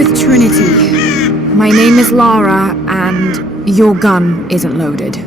with Trinity. My name is Lara, and your gun isn't loaded.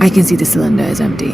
I can see the cylinder is empty.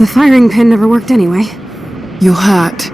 The firing pin never worked anyway. You're hurt.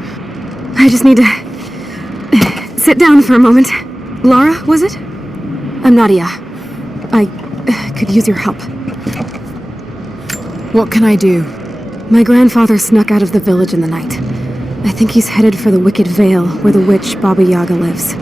I just need to sit down for a moment. Lara, was it? I'm Nadia. I could use your help. What can I do? My grandfather snuck out of the village in the night. I think he's headed for the Wicked Vale, where the witch Baba Yaga lives.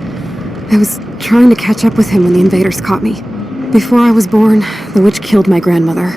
I was trying to catch up with him when the invaders caught me. Before I was born, the witch killed my grandmother.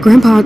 Grandpa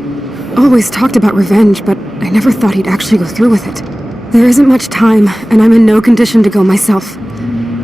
always talked about revenge, but I never thought he'd actually go through with it. There isn't much time, and I'm in no condition to go myself.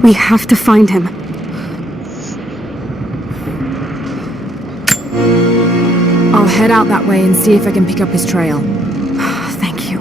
We have to find him. I'll head out that way and see if I can pick up his trail. Thank you.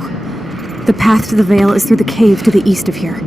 The path to the Vale is through the cave to the east of here.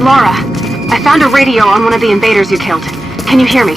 Lara, I found a radio on one of the invaders you killed. Can you hear me?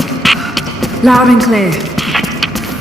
Loud and clear.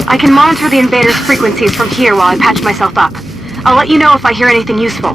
I can monitor the invaders' frequencies from here while I patch myself up. I'll let you know if I hear anything useful.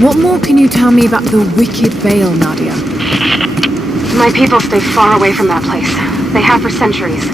What more can you tell me about the Wicked Vale, Nadia? My people stay far away from that place. They have for centuries.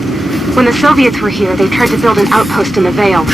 When the Soviets were here, they tried to build an outpost in the Vale.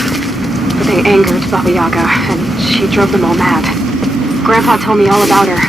But they angered Baba Yaga, and she drove them all mad. Grandpa told me all about her.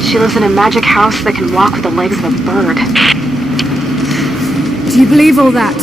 She lives in a magic house that can walk with the legs of a bird. Do you believe all that?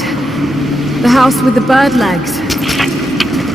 The house with the bird legs?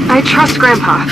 I trust Grandpa.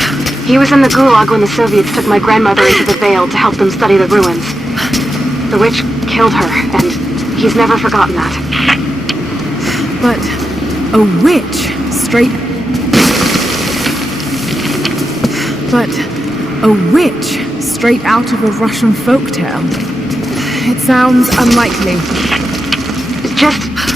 He was in the Gulag when the Soviets took my grandmother into the Vale to help them study the ruins. The witch killed her, and he's never forgotten that. But a witch? Straight out of a Russian folktale. It sounds unlikely. Just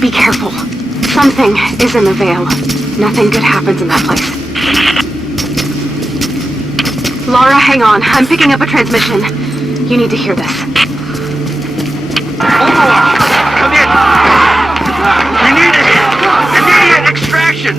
be careful. Something is in the Vale. Nothing good happens in that place. Lara, hang on. I'm picking up a transmission. You need to hear this. Overwatch! Come in! We need immediate extraction!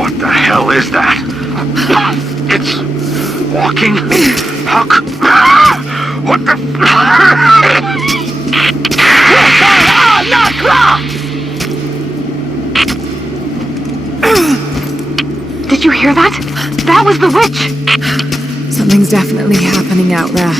What the hell is that? It's walking? How what the Did you hear that? That was the witch! Something's definitely happening out there.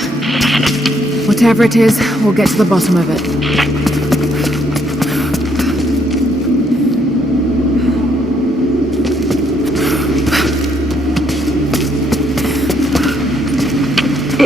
Whatever it is, we'll get to the bottom of it.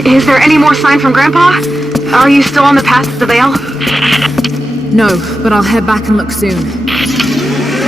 Is there any more sign from Grandpa? Are you still on the path to the Vale? No, but I'll head back and look soon.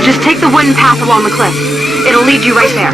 Just take the wooden path along the cliff. It'll lead you right there.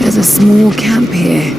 There's a small camp here.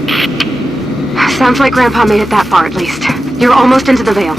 Sounds like Grandpa made it that far, at least. You're almost into the Vale.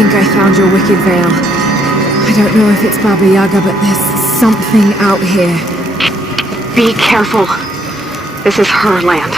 think I found your Wicked Vale. I don't know if it's Baba Yaga, but there's something out here. Be careful. This is her land.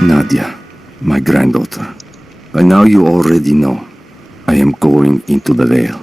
Nadia, my granddaughter. By now you already know. I am going into the Vale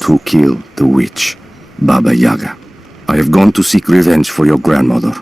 to kill the witch, Baba Yaga. I have gone to seek revenge for your grandmother.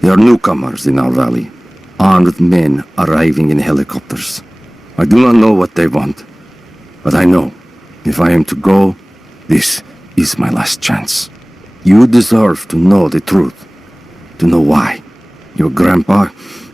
There are newcomers in our valley, armed men arriving in helicopters. I do not know what they want, but I know if I am to go, this is my last chance. You deserve to know the truth, to know why. Your grandpa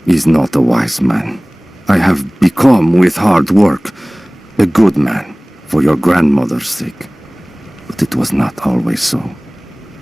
is not a wise man. I have become, with hard work, a good man for your grandmother's sake. But it was not always so.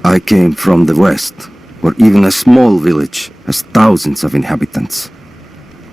I came from the west, where even a small village has thousands of inhabitants.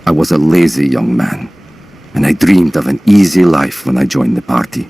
I was a lazy young man, and I dreamed of an easy life when I joined the party.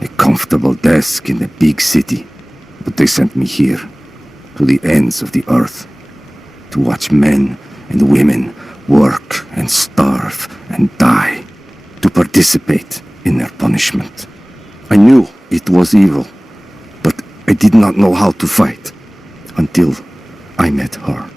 A comfortable desk in the big city. But they sent me here, to the ends of the earth, to watch men and women work and starve and die, to participate in their punishment. I knew it was evil, but I did not know how to fight until I met her.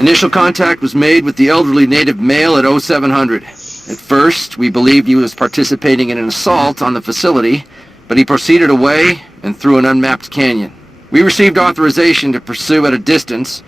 Initial contact was made with the elderly native male at 0700. At first, we believed he was participating in an assault on the facility, but he proceeded away and through an unmapped canyon. We received authorization to pursue at a distance,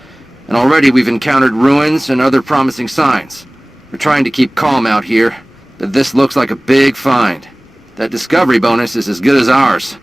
and already we've encountered ruins and other promising signs. We're trying to keep calm out here, but this looks like a big find. That discovery bonus is as good as ours.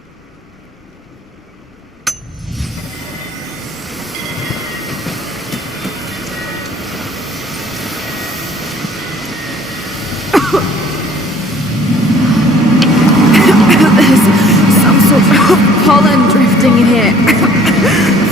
Pollen drifting in here.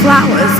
Flowers.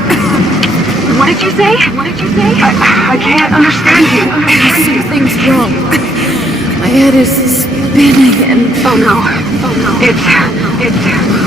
What did you say? What did you say? I can't understand you. Something's wrong. My head is spinning and... Oh no. Oh no.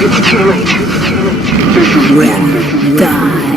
It's too late. When die.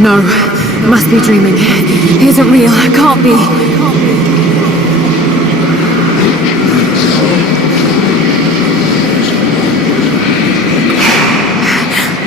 No, I must be dreaming. It isn't real. It can't be.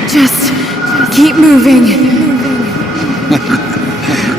Just keep moving.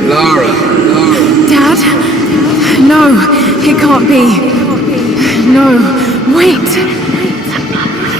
Lara. Dad? No, it can't be. No, wait.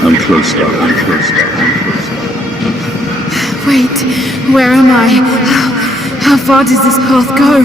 I'm close, Lara. I'm close. Wait, where am I? How far does this path go?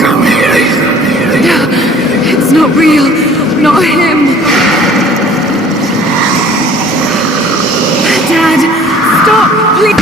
Come here. It's not real. Not him. Dad, stop, please.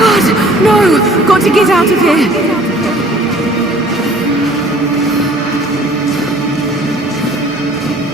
God, no. Got to get out of here.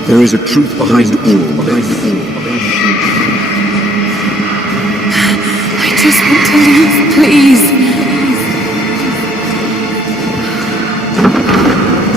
There is a truth behind all this. I just want to leave, please.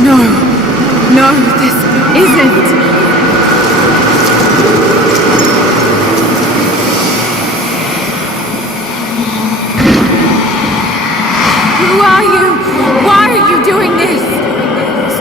No, this isn't. Who are you? Why are you doing this?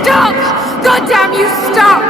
Stop! God damn you, stop!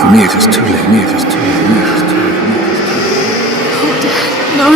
For me it is too late. No,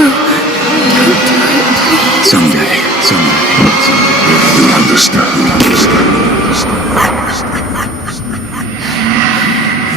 don't do it, please. Someday. You'll understand.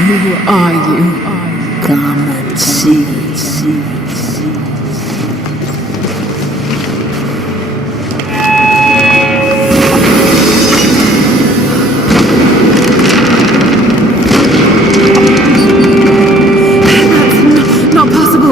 Who are you? Come and see.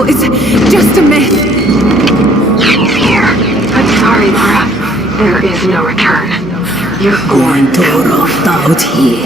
It's just a myth. She's here. I'm sorry, Lara. There is no return. You're Going to rot out here.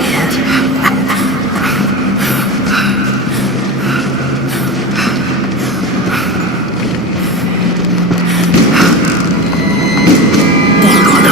They're gonna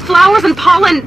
Flowers and pollen,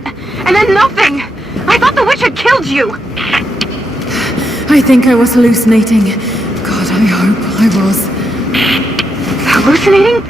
and then nothing. I thought the witch had killed you. I think I was hallucinating. God, I hope I was. Hallucinating?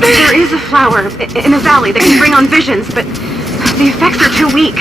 There is a flower in the valley that can bring on visions, but the effects are too weak.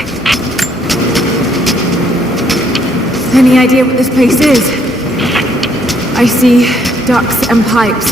Any idea what this place is? I see ducks and pipes.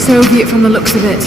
Soviet from the looks of it.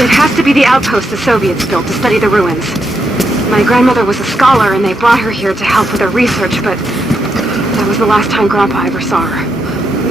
It has to be the outpost the Soviets built to study the ruins. My grandmother was a scholar and they brought her here to help with her research, but that was the last time Grandpa ever saw her.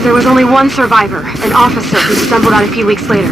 There was only one survivor, an officer who stumbled out a few weeks later.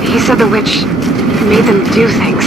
He said the witch made them do things.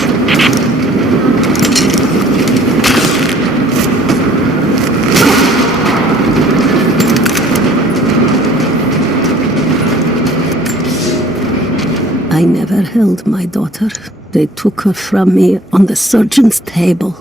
I never held my daughter. They took her from me on the surgeon's table.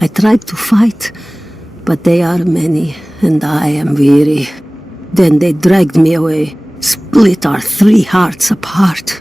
I tried to fight, but they are many, and I am weary. Then they dragged me away, split our 3 hearts apart.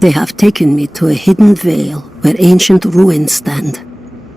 They have taken me to a hidden vale where ancient ruins stand.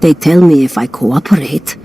They tell me if I cooperate,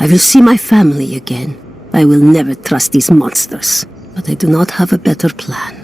I will see my family again. I will never trust these monsters, but I do not have a better plan.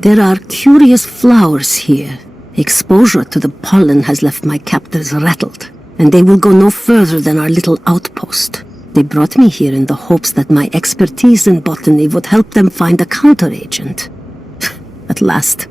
There are curious flowers here. Exposure to the pollen has left my captors rattled, and they will go no further than our little outpost. They brought me here in the hopes that my expertise in botany would help them find a counteragent. At last,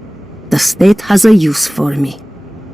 the state has a use for me.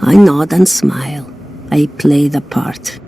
I nod and smile. I play the part.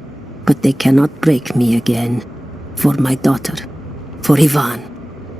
But they cannot break me again. For my daughter, for Ivan,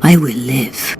I will live.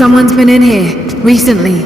Someone's been in here, recently.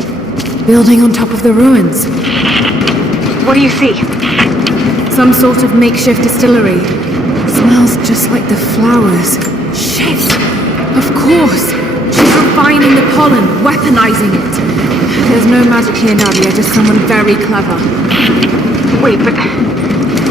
Building on top of the ruins. What do you see? Some sort of makeshift distillery. Smells just like the flowers. Shit! Of course! She's refining the pollen, weaponizing it. There's no magic here, Nadia, just someone very clever. Wait, but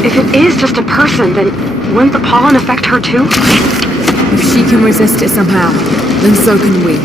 if it is just a person, then wouldn't the pollen affect her too? If she can resist it somehow, then so can we.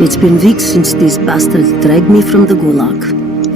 It's been weeks since these bastards dragged me from the Gulag,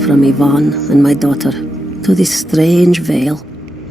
from Ivan and my daughter, to this strange vale.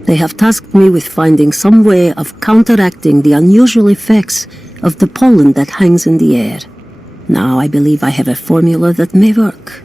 They have tasked me with finding some way of counteracting the unusual effects of the pollen that hangs in the air. Now I believe I have a formula that may work.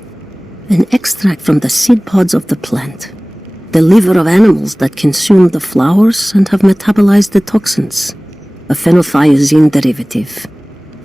An extract from the seed pods of the plant. The liver of animals that consume the flowers and have metabolized the toxins. A phenothiazine derivative.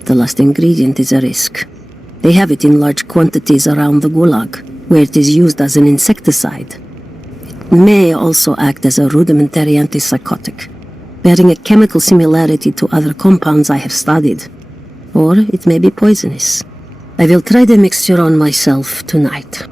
The last ingredient is a risk. They have it in large quantities around the Gulag, where it is used as an insecticide. It may also act as a rudimentary antipsychotic, bearing a chemical similarity to other compounds I have studied. Or it may be poisonous. I will try the mixture on myself tonight.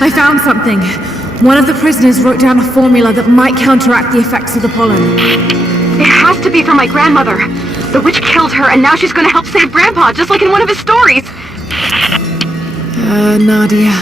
I found something. One of the prisoners wrote down a formula that might counteract the effects of the pollen. It has to be for my grandmother. The witch killed her, and now she's gonna help save Grandpa, just like in one of his stories. Nadia.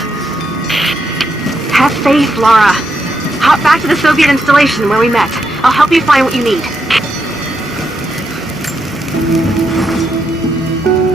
Have faith, Lara. Hop back to the Soviet installation where we met. I'll help you find what you need.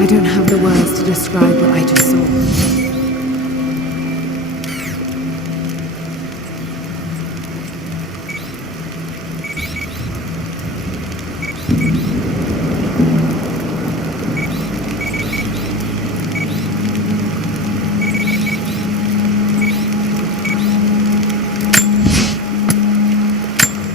I don't have the words to describe what I just saw.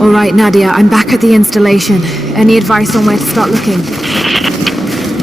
All right, Nadia, I'm back at the installation. Any advice on where to start looking?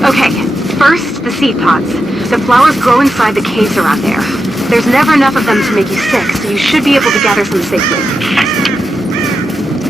Okay, first, the seed pods. The flowers grow inside the caves around there. There's never enough of them to make you sick, so you should be able to gather some safely.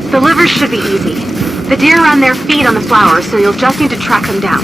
The livers should be easy. The deer around there feed on the flowers, so you'll just need to track them down.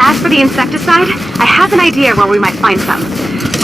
As for the insecticide, I have an idea where we might find some.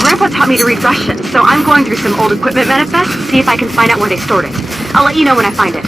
Grandpa taught me to read Russian, so I'm going through some old equipment manifests to see if I can find out where they stored it. I'll let you know when I find it.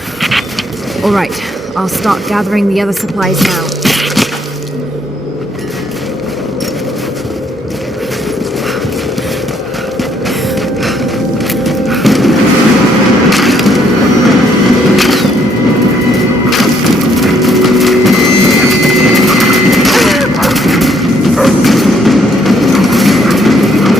All right, I'll start gathering the other supplies now.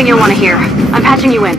You'll want to hear. I'm patching you in.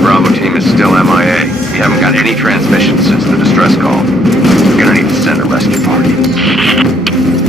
Bravo team is still MIA. We haven't got any transmissions since the distress call. We're gonna need to send a rescue party.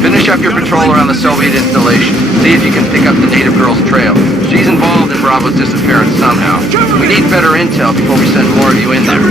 Finish up your patrol around the Soviet installation. See if you can pick up the native girl's trail. She's involved in Bravo's disappearance somehow. We need better intel before we send more of you in there.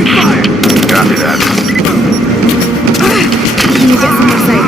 Copy that. Can you get somewhere safe?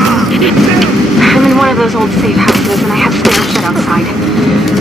I'm in one of those old safe houses, and I have stairs set outside.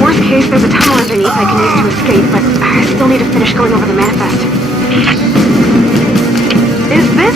Worst case, there's a tunnel underneath I can use to escape, but I still need to finish going over the manifest. Is this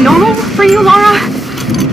normal for you, Lara?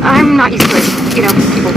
I'm not used to it. You know, people...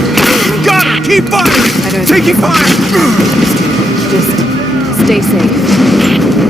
Got her! Keep firing! Taking fire! Just stay safe.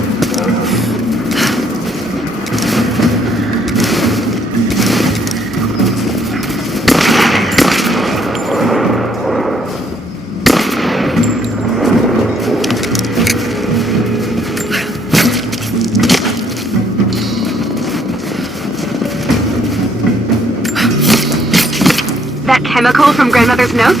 That chemical from Grandmother's notes?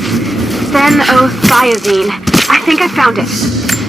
Phenothiazine. I think I found it.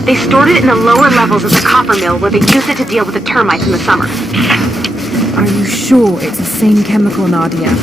They stored it in the lower levels of the copper mill where they used it to deal with the termites in the summer. Are you sure it's the same chemical, Nadia?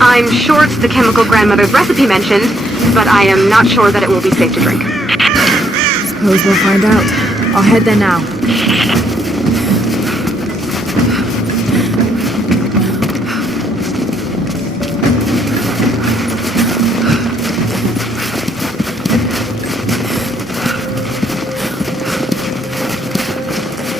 I'm sure it's the chemical Grandmother's recipe mentioned, but I am not sure that it will be safe to drink. Suppose we'll find out. I'll head there now.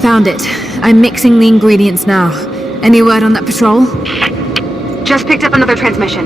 Found it. I'm mixing the ingredients now. Any word on that patrol? Just picked up another transmission.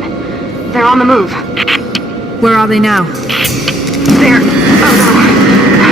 They're on the move. Where are they now? They're... oh no.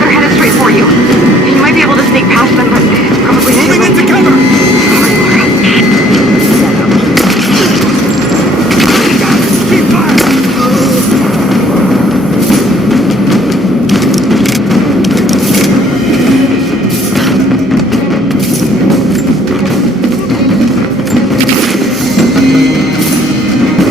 They're headed straight for you. You might be able to sneak past them, but it's probably... Moving into cover! Sorry, Lara. Keep fire!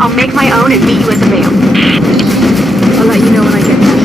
I'll make my own and meet you at the Vale. I'll let you know when I get there.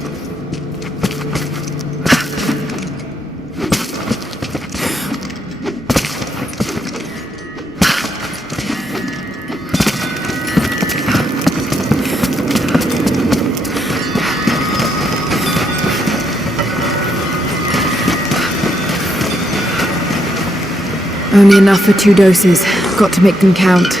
Only enough for 2 doses. Got to make them count.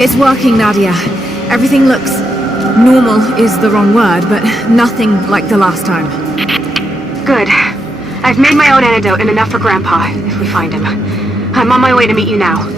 It's working, Nadia. Everything looks... normal is the wrong word, but nothing like the last time. Good. I've made my own antidote and enough for Grandpa, if we find him. I'm on my way to meet you now.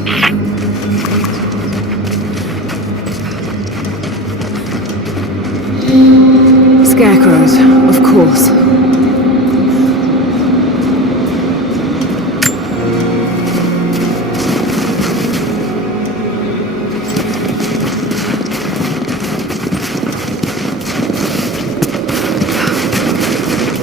Scarecrows, of course.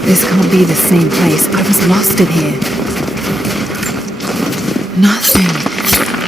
This can't be the same place. I was lost in here. Nothing.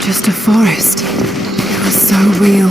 Just a forest. It was so real.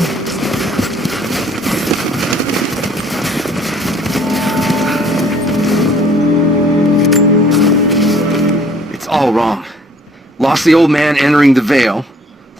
It's all wrong. Lost the old man entering the Vale.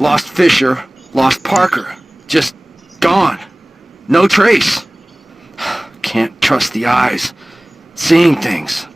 Lost Fisher. Lost Parker. Just gone. No trace. Can't trust the eyes. Seeing things.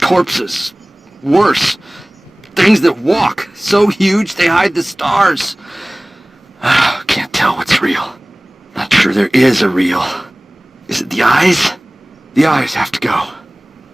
Corpses. Worse. Things that walk. So huge they hide the stars. Can't tell what's real. Not sure there is a real. Is it the eyes? The eyes have to go.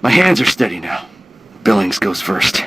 My hands are steady now. Billings goes first.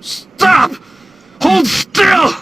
Stop! Hold still!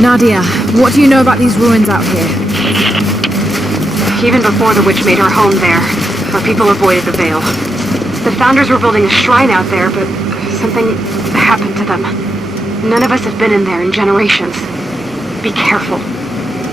Nadia, what do you know about these ruins out here? Even before the witch made her home there, our people avoided the Vale. The founders were building a shrine out there, but something happened to them. None of us have been in there in generations. Be careful.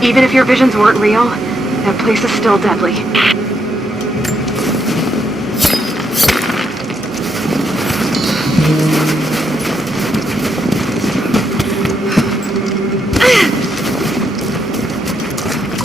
Even if your visions weren't real, that place is still deadly.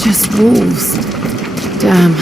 Just wolves. Damn.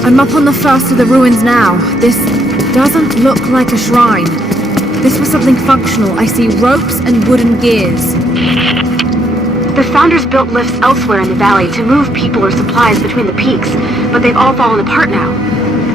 I'm up on the first of the ruins now. This doesn't look like a shrine. This was something functional. I see ropes and wooden gears. The founders built lifts elsewhere in the valley to move people or supplies between the peaks, but they've all fallen apart now.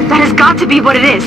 That has got to be what it is.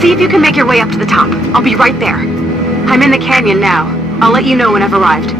See if you can make your way up to the top. I'll be right there. I'm in the canyon now. I'll let you know when I've arrived.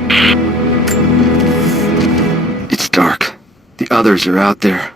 It's dark. The others are out there.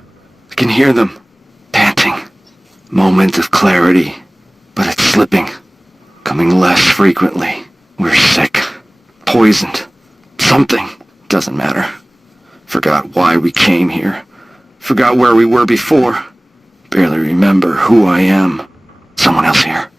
I can hear them. Panting. Moment of clarity. But it's slipping. Coming less frequently. We're sick. Poisoned. Something. Doesn't matter. Forgot why we came here. Forgot where we were before. Barely remember who I am. Someone else here.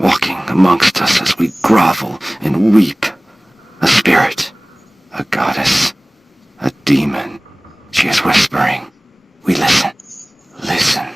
Walking amongst us as we grovel and weep. A spirit. A goddess. A demon. She is whispering. We listen. Listen.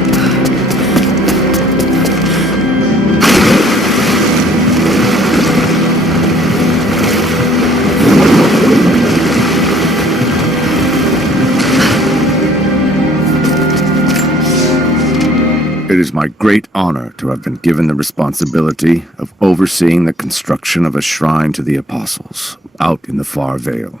It is my great honor to have been given the responsibility of overseeing the construction of a shrine to the Apostles out in the far Vale.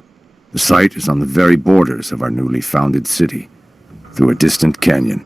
The site is on the very borders of our newly founded city, through a distant canyon.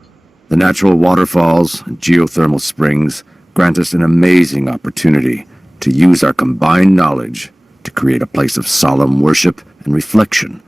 The natural waterfalls and geothermal springs grant us an amazing opportunity to use our combined knowledge to create a place of solemn worship and reflection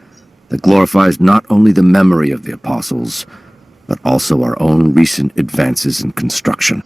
that glorifies not only the memory of the Apostles, but also our own recent advances in construction.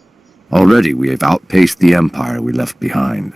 Already we have outpaced the empire we left behind.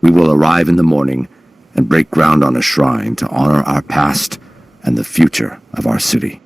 We will arrive in the morning and break ground on a shrine to honor our past and the future of our city.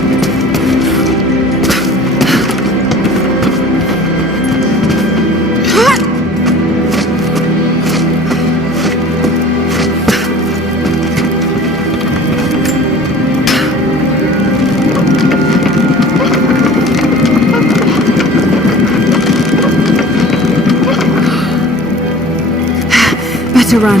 better run.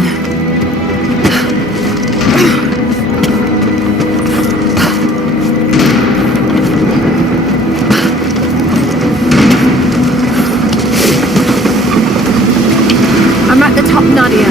I'm at the top, Nadia.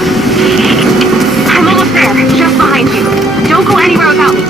I'm almost there, just behind you. Don't go anywhere without me.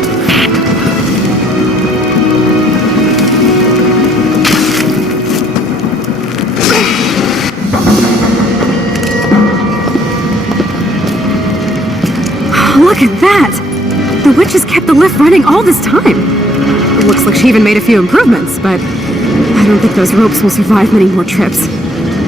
Look at that! The witch has kept the lift running all this time. It looks like she even made a few improvements, but I don't think those ropes will survive many more trips.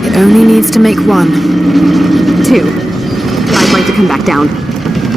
It only needs to make one. 2. I'd like to come back down.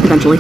Eventually.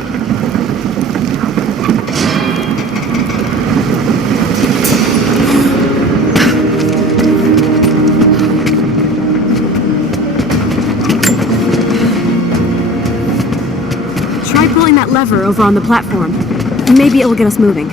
Try pulling that lever over on the platform. Maybe it'll get us moving.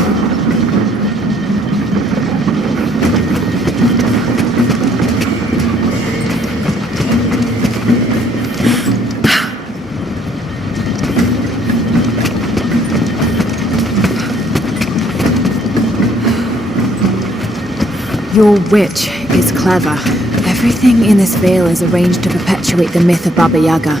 Your witch is clever. Everything in this vale is arranged to perpetuate the myth of Baba Yaga,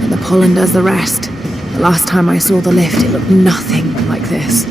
and the pollen does the rest. The last time I saw the lift, it looked nothing like this.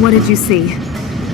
What did you see?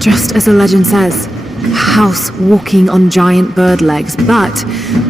Just as the legend says, a house walking on giant bird legs, but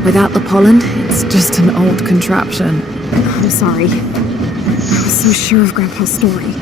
without the pollen, it's just an old contraption. I'm sorry. I was so sure of Grandpa's story.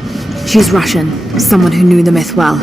She's Russian, someone who knew the myth well.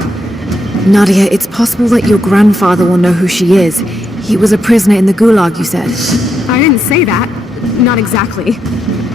Nadia, it's possible that your grandfather will know who she is. He was a prisoner in the Gulag, you said. I didn't say that. Not exactly.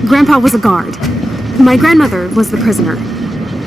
Grandpa was a guard. My grandmother was the prisoner.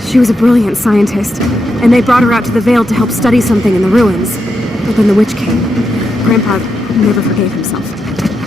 She was a brilliant scientist, and they brought her out to the Vale to help study something in the ruins. But then the witch came. Grandpa never forgave himself.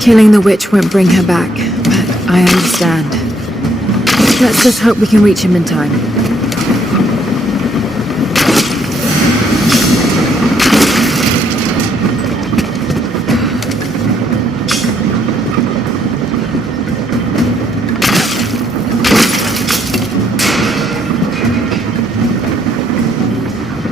Killing the witch won't bring her back, but I understand. Let's just hope we can reach him in time.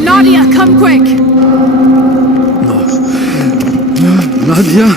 Nadia, come quick! No. Nadia?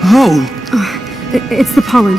How? It's the pollen.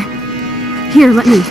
Here, let me.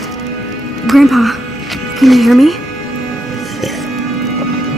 Grandpa, can you hear me?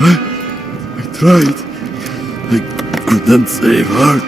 I tried. I couldn't save her.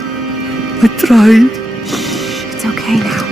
I tried. It's okay now.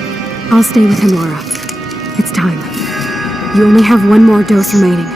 I'll stay with him, Lara. It's time. You only have one more dose remaining.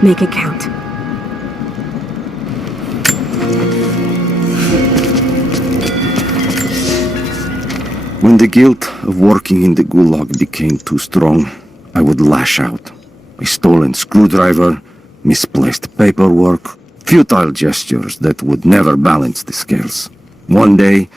Make it count. When the guilt of working in the Gulag became too strong, I would lash out. A stolen screwdriver, misplaced paperwork, futile gestures that would never balance the scales. One day,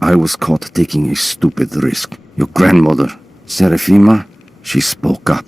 I was caught taking a stupid risk. Your grandmother, Serafima, she spoke up,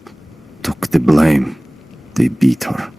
took the blame. They beat her,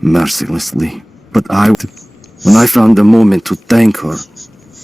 mercilessly. But when I found the moment to thank her,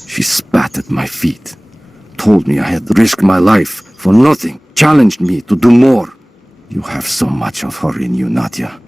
she spat at my feet. Told me I had risked my life for nothing, challenged me to do more. You have so much of her in you, Nadia.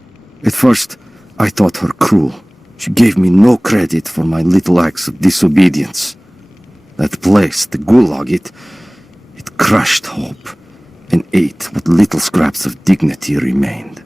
At first, I thought her cruel. She gave me no credit for my little acts of disobedience. That place, the Gulag, it crushed hope and ate what little scraps of dignity remained.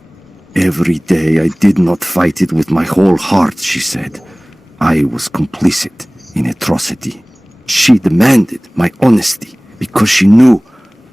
Every day I did not fight it with my whole heart, she said. I was complicit in atrocity. She demanded my honesty because she knew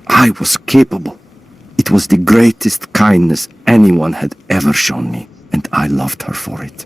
I was capable. It was the greatest kindness anyone had ever shown me, and I loved her for it.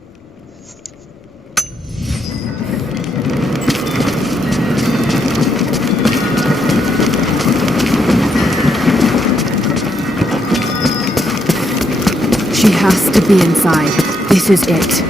She has to be inside. This is it.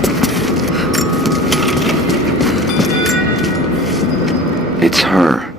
It's her.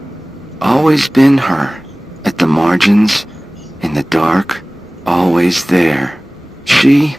Always been her. At the margins, in the dark, always there. She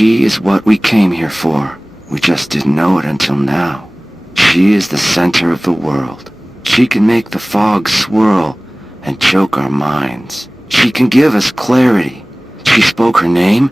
is what we came here for. We just didn't know it until now. She is the center of the world. She can make the fog swirl and choke our minds. She can give us clarity. She spoke her name,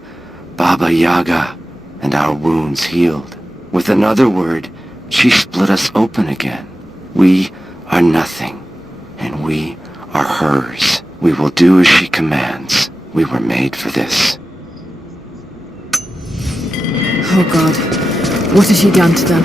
Baba Yaga, and our wounds healed. With another word, she split us open again. We are nothing, and we are hers. We will do as she commands. We were made for this. Oh God, what has she done to them?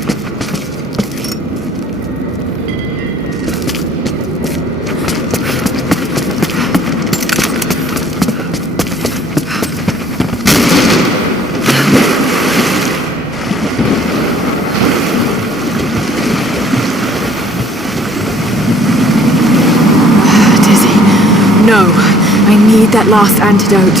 No, I need that last antidote.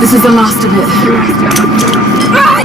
This is the last of it. No!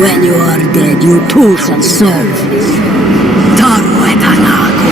When you are dead, you too shall serve. Taru et Anaku.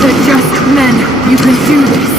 They're just men. You can do this.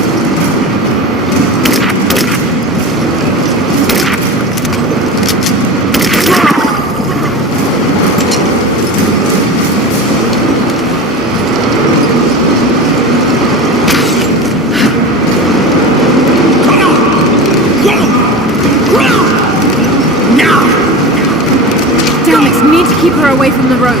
Keep her away from the road.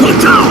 Put down!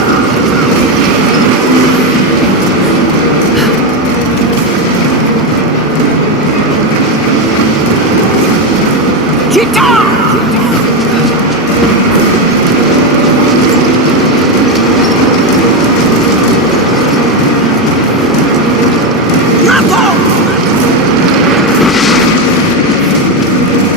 Get down!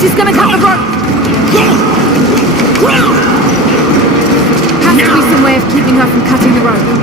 She's gonna cut the rope! Has to be some way of keeping her from cutting the rope.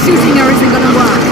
Shooting her isn't gonna work.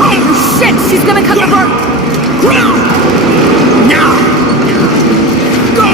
Oh shit, she's gonna cut the rope! Now! Go!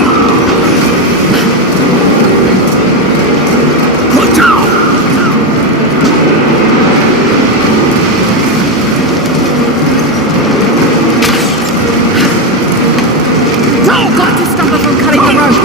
Put down! Got to stop her from cutting the rope!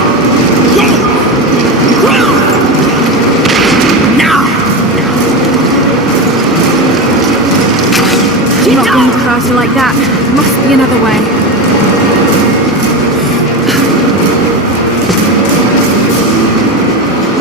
I'm not going to hurt her like that. Must be another way.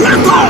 Let go!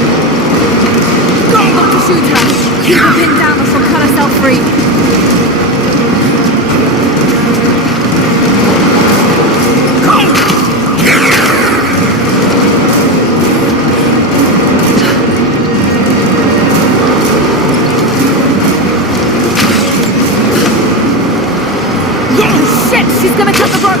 She's gonna cut the rope!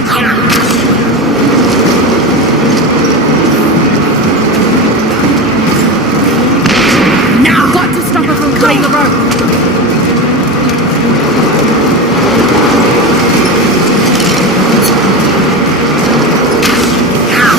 Now! Got to stop her from cutting the rope!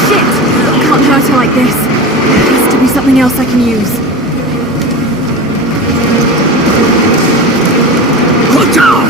Shit! Can't hurt her like this. There has to be something else I can use. Good job!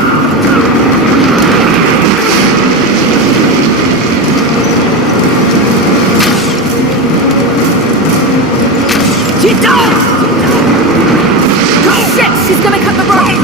Shit! She's gonna cut the rope!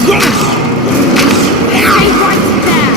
Stay right there!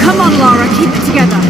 Come on, Lara, keep it together.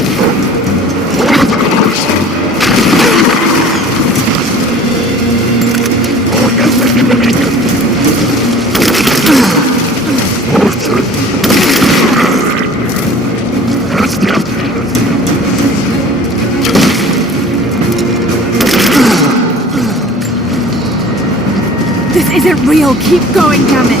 This isn't real. Keep going, damn it.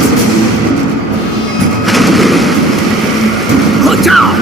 Good job!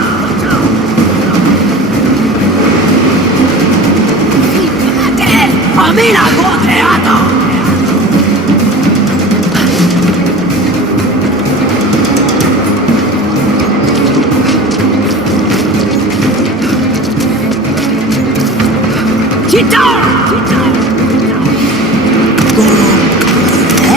Famina Goteato!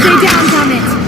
Stay down, damn it!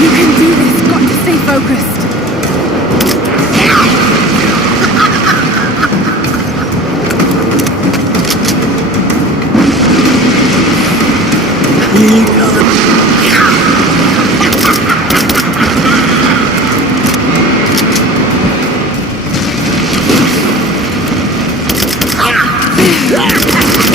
You can do this. Got to stay focused.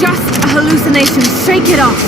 Just a hallucination. Shake it off.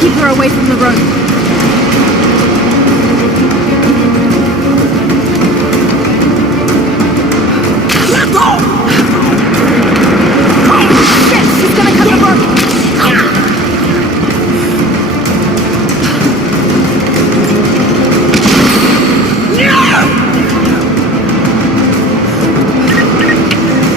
Keep her away from the road. Let go! Oh, shit! She's gonna cut the rope!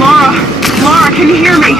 Lara! Lara, can you hear me?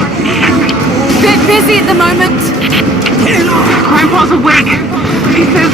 Grandpa's awake. He says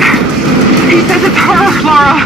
it's her, Lara.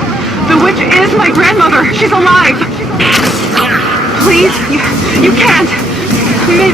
The witch is my grandmother. She's alive. Please, you can't.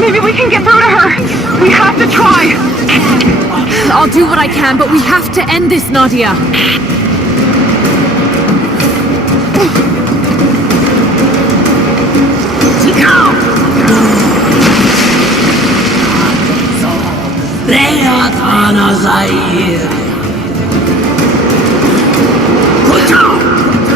Maybe we can get through to her. We have to try. I'll do what I can, but we have to end this, Nadia.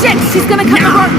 Shit! She's gonna cut the rope!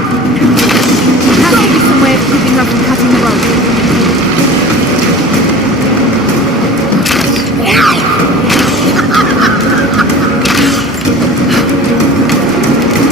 There has to be some way of keeping her from cutting the rope.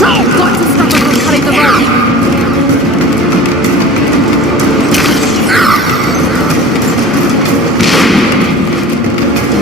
Got to stop her from cutting the rope!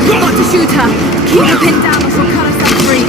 Got to shoot her! Keep her pinned down or she'll cut herself free!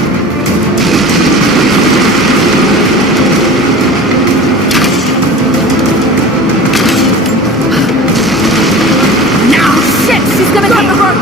She's gonna cut the rope!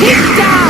Keep down!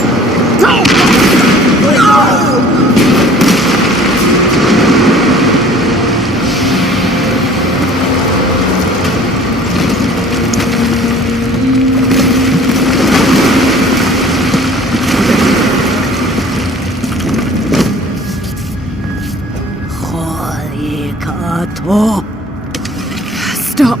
Stop.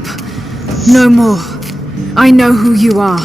No more. I know who you are.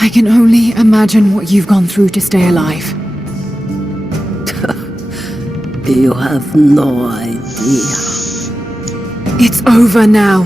I can only imagine what you've gone through to stay alive. You have no idea. It's over now.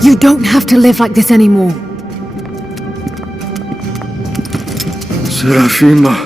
You don't have to live like this anymore. Serafima.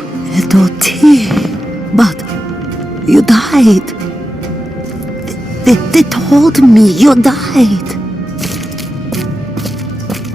Doti, but you died. They told me you died.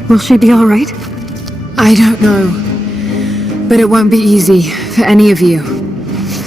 Will she be all right? I don't know. But it won't be easy for any of you.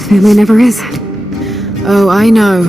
Family never is. Oh, I know.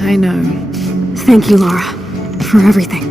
I know. Thank you, Lara, for everything.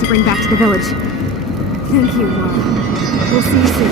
To bring back to the village. Thank you, Lara. We'll see you soon.